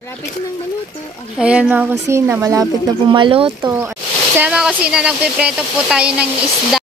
Malapit nang maluto. Ayan mga kusina, malapit na po maluto. So mga kusina, nagpipreto po tayo ng isda.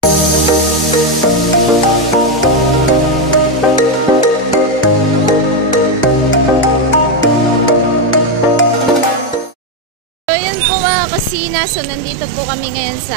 So yun po mga kusina, so nandito po kami ngayon sa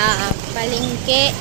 palengke.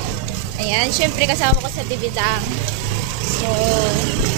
Ayan, syempre kasama ko sa Dibidang. So,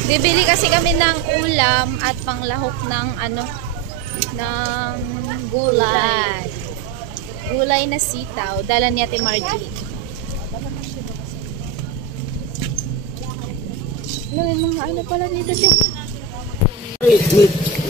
bibili kasi kami ng ulam at panglahok ng ng gulay. Gulay na sitaw. Dala ni Ate Margie. Ano pala nito siya?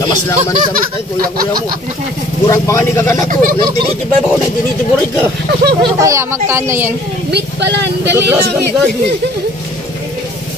Lamas naman kami tayo, kuya-kuya mo. Kurang pa nga ni kakanak ko. Nagtinitibay ako, nagtinitiburay ka. Kaya magkano yan? Meat pala, dali lang.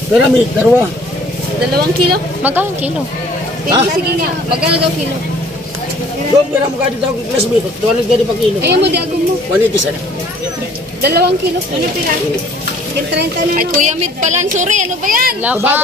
Pero meat, darwa. 2 kilo? Magkano kilo? Sige nga, magkano daw kilo? Doon, pero mo kadi daw class meat. Tuwan nagdadi pa kilo. Ayun mo, diagong mo. 180 sana. 2 kilo. Ano pila? 30 na. Ay, kuya meat pala. Sorry, ano ba yan? Laka!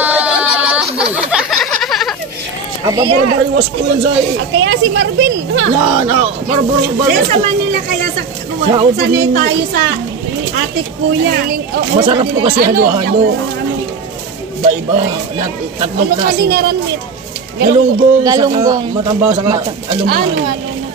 Apa baro-baro ko yan sa Kaya si Marvin, ha? yan, baro-baro. Sa Manila kaya sa sanay tayo sa ate kuya. Masarap po kasi halo-halo. Iba-iba. Tatlong Ano klase. kalinaran meat? Galunggong. Galunggong. Saka matamba sa aluman. Ano?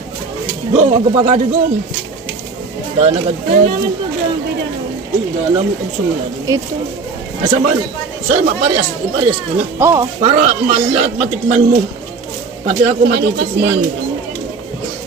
Gong, ang kapagado gong. Danagad-kad. Namin ang sunod. Ito. Asaman, sama parehas ko na. Oo. Para lahat matikman mo. Pati ako matitikman.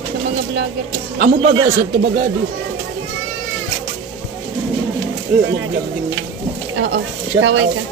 Sa mga vlogger kasi. Amo baga sa tubagado. Mag-vlog din na. Oo, Shout kaway out. ka.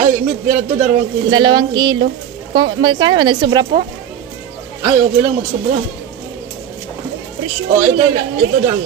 Ay, meat, pero ito 2 kilo. 2 kilo. Kung magkano ba? Nagsubra po? Ay, okay lang, magsobra. Oh, ito lang.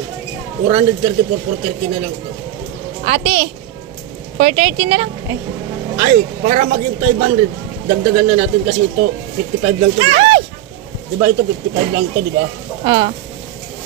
434, 430 na lang to. Ate, 430 na lang. Ay, para maging 500, dagdagan na natin kasi ito, 55 lang to. Ay! Diba ito, 55 lang to, diba? Oo.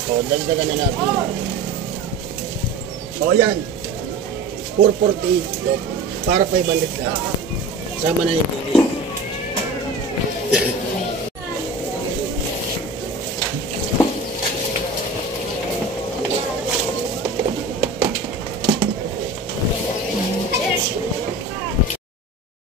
O, dagdagan na natin. O, yan. 448 to. Para 500 lang. Sama na yung bili.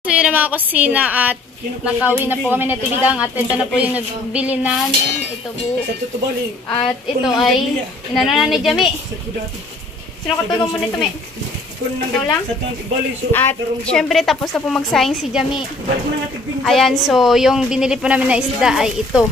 So yun na mga kusina at nakauwi na po kami na Tibidang at ito na po yung nabili namin. Ito po. At ito ay inano na ni Jami. Sino katulong mo nito, me? Ikaw lang? At syempre tapos na po magsayang si Jami. Ayan, so yung binili po namin na isda ay ito.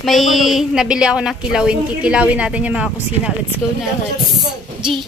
May nabili ako na kilawin. Kikilawin natin yung mga kusina. Let's go na. Let's G.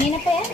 Kanina pa yan?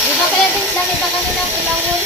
Di ba kaya din lang iba kanina ang ilawon?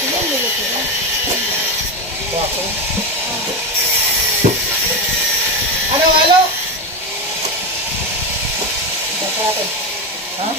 Hindi ang lulot nila. Wako. Ano? Ha?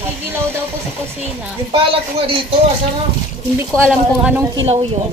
Pagkikilaw daw po sa kusina. Yung pala ko nga dito, asa na? Hindi ko alam kung anong kilaw yun.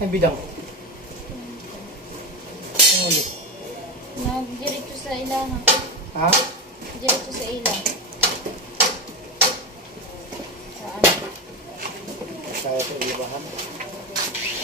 Ay, bidang. Ang ulit. Nag-diretso sa ilang. Ha? Diretso sa ilang. Saan? Kaya sa ilabahan.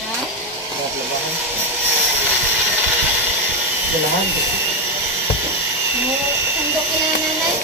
Ha? Kaya sa ilabahan. Ilabahan. Sandok kinananay.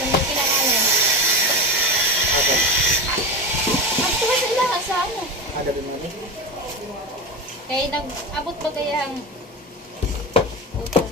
Sandok kinananay. Ako. Magtuwa sa ilang. Sa ano? Ada din mo. Kaya nag-abot ba kaya ang utol?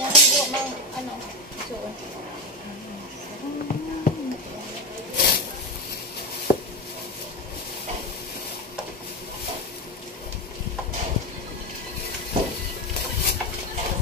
Yan po, ano, suon.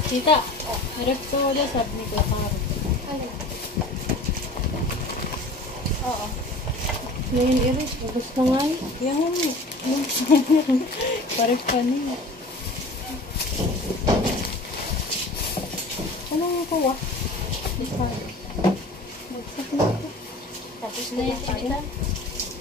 Tita, harap ko wala sabi ni Kuya Karo. Ano? Oo. Ngayon iris, bagus na nga eh. Yan. Parang panin. Ano nga ko wa? Bagsak na ito. Tapos na yung tita.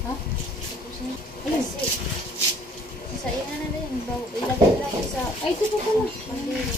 Ha? Tapos na. Kasi, sa iyo na rin. Ilagay lang ko sa... Ay, ito pa pala. Mandiri.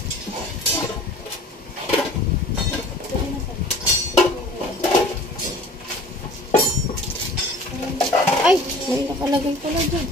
Ay, may nakalagay pala dyan.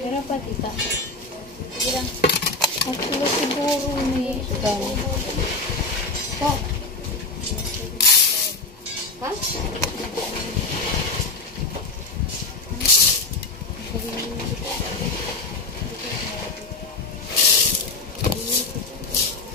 Pero pa, tita. Sige lang. At sila siguro may gano'n. Oh. Ha?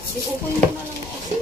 Ikukunin mo na lang kasi.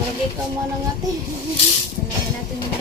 Lagi ka mo ng ate. Sanayin natin yung...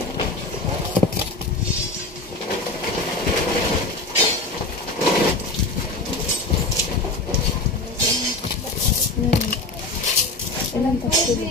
Ilan pa sila?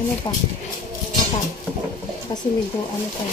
Ano pa? Apa? Kasi medyo ano pa.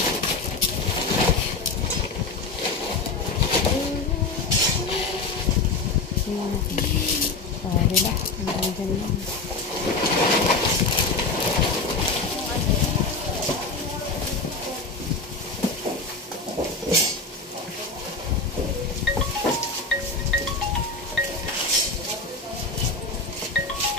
Diba? Hanggang dyan lang.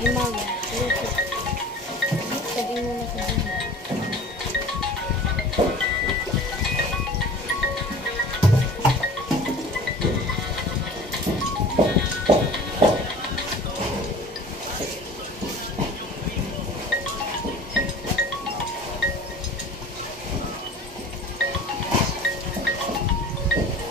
Imam. Sabi mo na sa dito.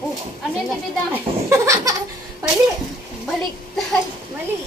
Oh, ano yung tibidang? Mali. Baliktad. Mali.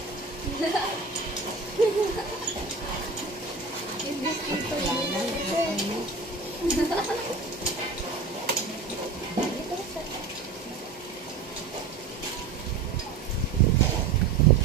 Ibig dito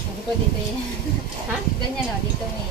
Sabi ko dito yan. Ha? Ganyan o, dito may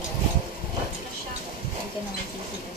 dito naman sisito.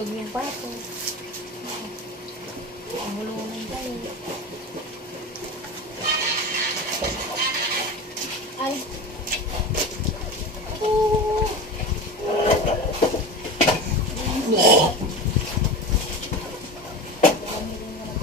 busog yung pato. Ang hulungan tayo. Ay.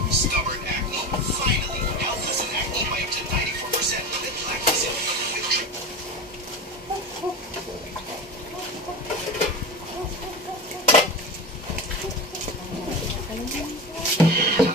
Stubborn acne. Finally, Alphas and Acne by up to 94% with lactose with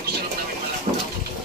gusto lang namin malaman ang totoo.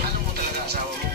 Ano mo talaga asawa mo?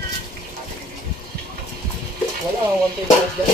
Wala, 1 pesos dyan.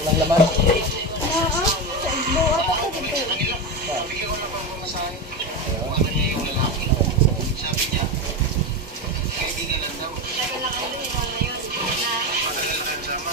Walang laman. Bigyan ko na pang pamasahe. Ano niya yung lalaki? Sabi niya, kaibigan lang daw. Matagal lang sama.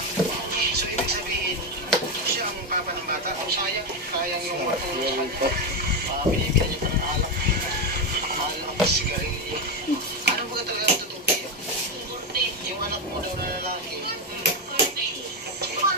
So, ibig sabihin, siya ang papa ng bata. Sayang yung matulog sa kanya. Binibigyan niya pa ng alak. Alak, sigarilyo. Ano ba ka talaga tutupi? Yung anak mo daw na lalaki.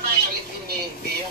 Kalipin ni Bia.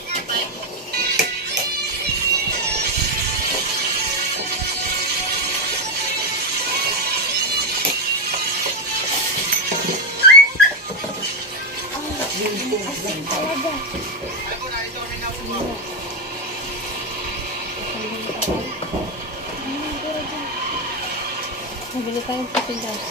Nabili tayong patigas.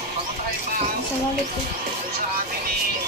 Sa wallet ko. Sa atin ni Bia.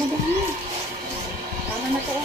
Madami. Tama na to.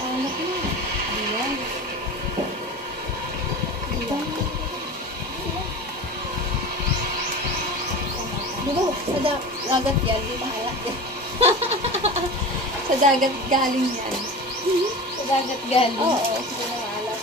Anak na. Ayan. Diba, sa dagat yan, di maalat yan. Sa dagat galing yan. Sa dagat galing. Oo, hindi na maalat.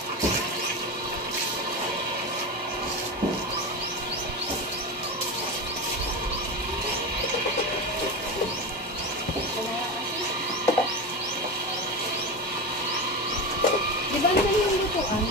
Di ba ang dali yung lutuan?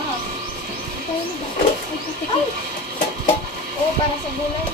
Ah, ang tayo na ba? Ay, tutikit. Oo, para sa gulay.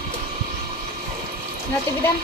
Natibidan.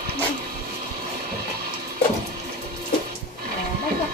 Baga.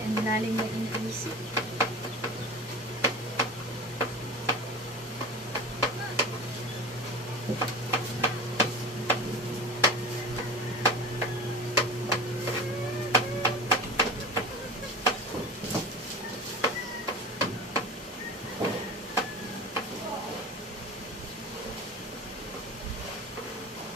Yan, lalim na increase.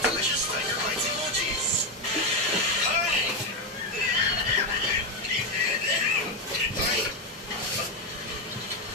Delicious Tiger Bites emojis. Hi!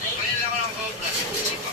Ngayon lang ako ng Coke na sipa.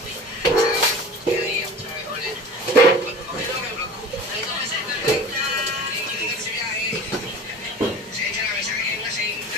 Iiyak sa akin ulit. Okay lang yung vlog ko. Ito kasi hindi ka sa biyahe. Sige ka namin sa akin kasi ingat.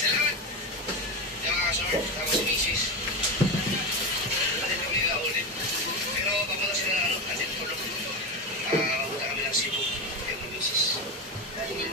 Salamat! Nakakasort. Tapos si Mrs. Pero papunta sila na atin tulog. Punta kami ng Cebu. Yung Lucis. Dahil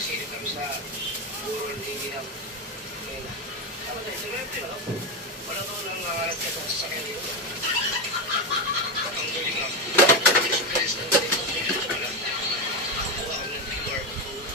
silip kami sa Buron, hindi na tama tayo, sa Mepri, wala ko nang nangalat ka sa sasakyan dito. Ang galing lang. Surprise na tayo. Wala. Nakuha ko ng QR code.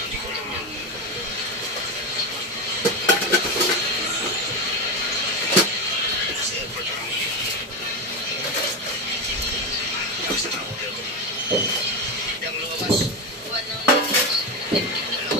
Hindi ko alam yan. Sa airport na kami. Tapos na hotel ko. Yung lumabas. Wala ko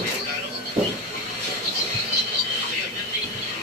pinagano. Ayun.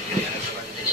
Kaya nagsaban din.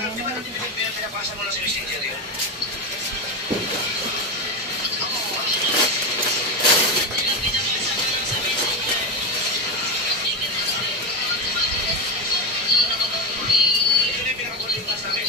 Di ba pinapasa mo lang sa messenger yun? Ito na yung pinakabaling pa sa amin.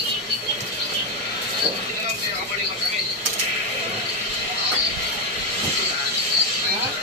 Hindi na lang pinakabaling pa sa amin.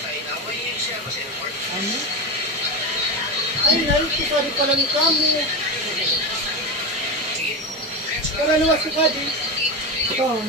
Inaway niya siya kasi airport. Ay, narito ka rin pala ni kami. Sige. Para luwas ka din. Oo.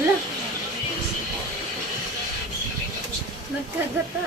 Hala. Nagkagata.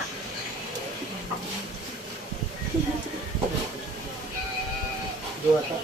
Dua ta.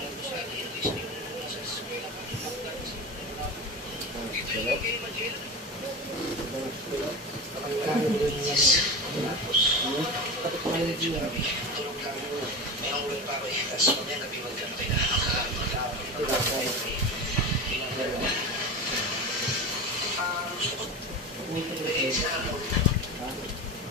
Mayroong ulan pa ako eh. Tapos mamaya gabi magkantay na.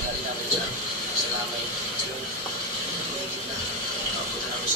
Dali namin sa lamay. Punta namin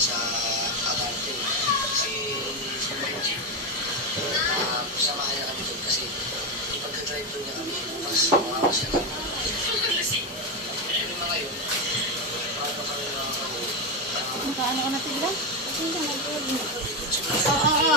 sa Abante. Si Benji. Samahan niya kami doon kasi ipagka-drive doon niya kami. Bukas, mawawas siya kami. Ano mga yun? Paano kami Nakaano ka na sila? Kasi hindi na Oo.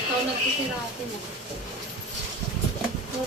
Ikaw nagkisira atin ah.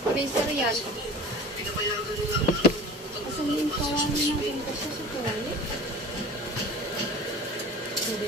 Professor yan. Asan yung kawan natin kasi sa tuwali? Hindi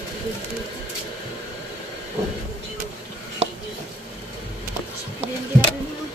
yung ginagawa mo.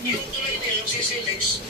Yung tulay niya, yung CCLX,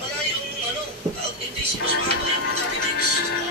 malayong ano, hindi si mas mahaba yung Capitex. Oo,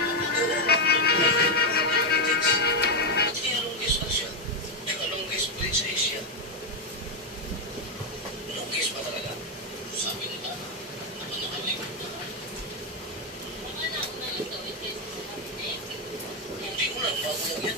Capitex. At kaya longest na siya. Kaya longest bridge sa Asia. Longest pa talaga. Sabi nila, hindi ko lang, bago lang yan.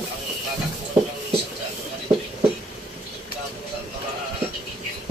Ang tatakbo ko ng isang daan, mga 20.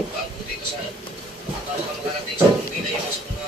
Bago din ko sa bago ka makarating sa Pilipinas, yung mas mga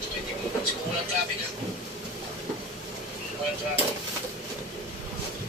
10-20 minutes. Kung walang traffic ha. Walang traffic.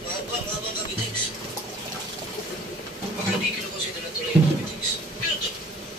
Mahabang Capitex. Baka hindi kinukonsider na tuloy yung Capitex. Pero ito,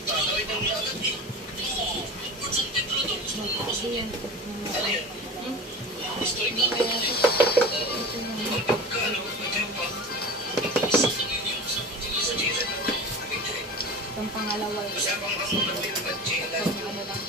tatawid ng lagat eh. Oo, important titulo ito. Ano yan? Historic lang yan eh. Itong pangalawal. Usapang ka muna mo yung budget. Ano lang.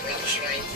Tapos right.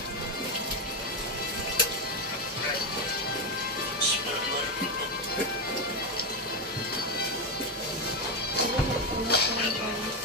Right.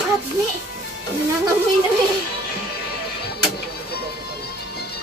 Admi! Nangangamoy na eh.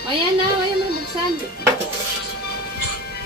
Ayan na, ayan mo, buksan.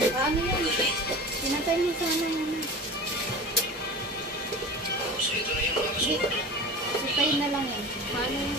Paano yan? Pinatay mo sana yan. So ito na yung mga kasunod. Sipay na lang yan. Paano yan?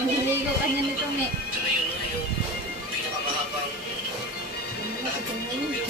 Maghiligaw ka niya nito, me. Ito na yung pinakamahabang Nagasan na yun ka.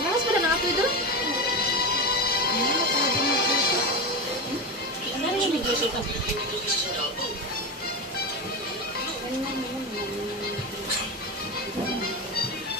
Lakas pa na nakatoy doon?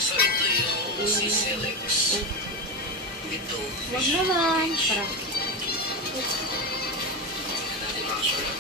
So ito yung si Selex. Ito, Wag naman. Para. natin makasulat.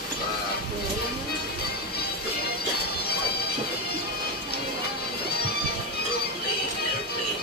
Airplane.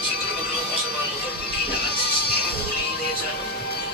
Siguro magloko ka sa mga motor kung kita at CCTV. Huliin na yan sa ano.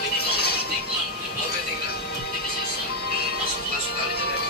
Pwede ba kasi take lang? Okay, take lang. Pasok tayo talaga.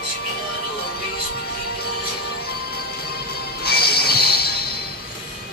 Si Milano, ang base between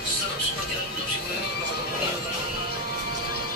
sarap sa pakiramdam siguro. Nakapagmulaw ka ng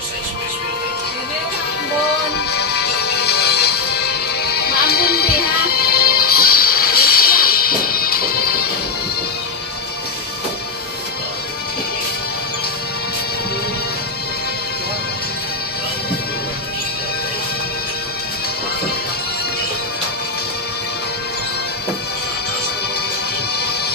sa expressway na ito. Bon. Maambon din ha.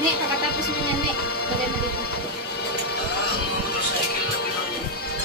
Ne, kakatapos mo yan, Ne. Lagay mo dito. Ang motorcycle na bilang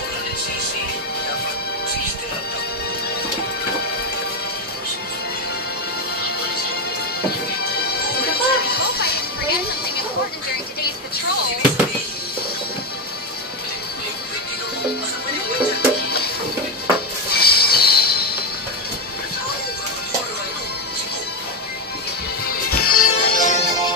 400cc, dapat 60 lang daw. Hope I didn't forget something important during today's patrol.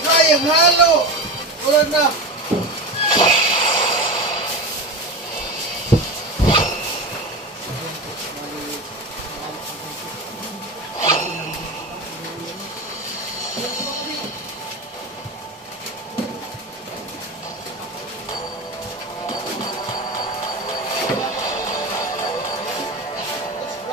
Kayang halo! Wala na!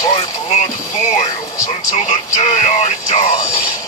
My blood boils until the day I die.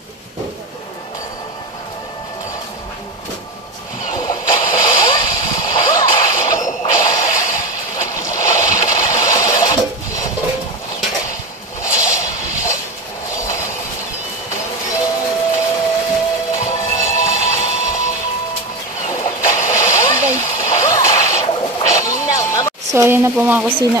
So, ayan na po mga kusina.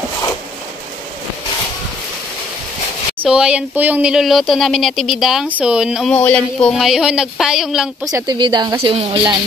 So, ayan po yung niluluto namin ni Ate Bidang. So, umuulan po ngayon. Nagpayong lang po si Ate Bidang kasi umuulan.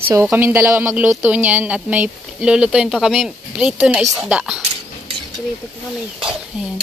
So, kaming dalawa magluto niyan at may lulutuin pa kami prito na isda. Dito po kami. Ayan.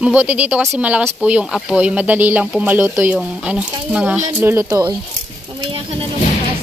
Mabuti dito kasi malakas po yung apoy. Madali lang po maluto yung mga lulutuin. Mamaya ka na lumakas.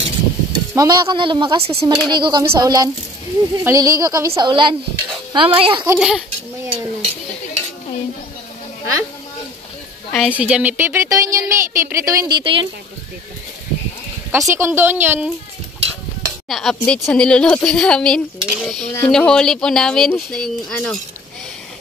Mamaya ka na lumakas kasi maliligo kami sa ulan. Maliligo kami sa ulan. Mamaya ka na. Mamaya na. Ayan. Ha? Ay, si Jamie. Piprituin yun, Mi. Piprituin dito yun. Kasi kung doon yun, na-update sa niluluto namin. Hinuhuli po namin. Tapos na yung ano.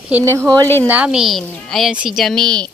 Hinuhuli namin. Ayan si Jamie.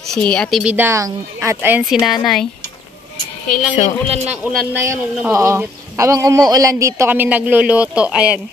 Si Ate Bidang. At ayan si Nanay. Kailangan So, ulan na yan. Huwag na Oo. mag-init. Habang umuulan dito kami nagluluto. Ayan.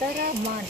Tara, man.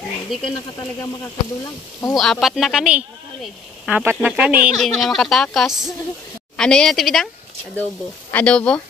Hindi ka na talaga makakadulang. Oh, 4 na kami. 4 na kami. Hindi na makatakas. Ano yun, Ate Bidang? Adobo. Adobo?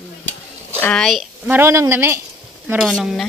Ay, marunong na, Me. Marunong na.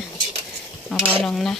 Marunong na.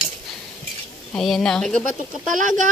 Ayan na. Nagabatok ka talaga.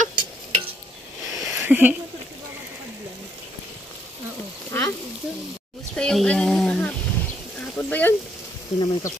Ha? Gusto yung Ayan. hapon ba yun?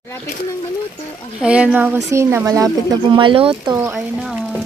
Lapit nang maluto. Ayan mga kusina. Malapit na pumaluto. Ayan na, oh.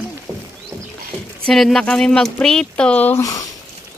Sunod na kami magprito.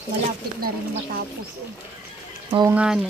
Malapit na rin matapos. Oo nga, no.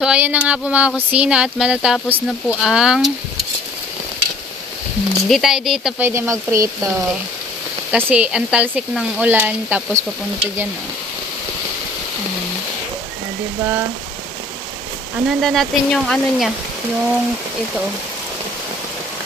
So, ayan na nga po mga kusina at matatapos na po ang hindi tayo dito pwede magprito. Kasi ang talsik ng ulan tapos papunta dyan, oh. Diba? Ano handa natin yung ano niya? Yung ito, oh.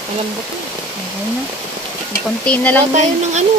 Malambot na. Okay na. Yung konti na lang Tayo yun. ng ano.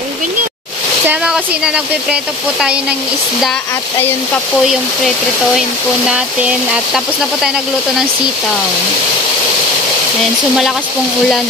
Yung ganyan. Sa mga kusina, nagpipreto po tayo ng isda at ayun pa po yung prepretohin po natin at tapos na po tayo nagluto ng sitaw. Ayan, so malakas pong ulan.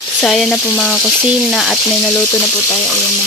So ayan na po mga kusina at may naluto na po tayo. Ayan na.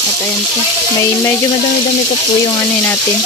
At ayan po. May medyo madami-dami pa po yung ano natin.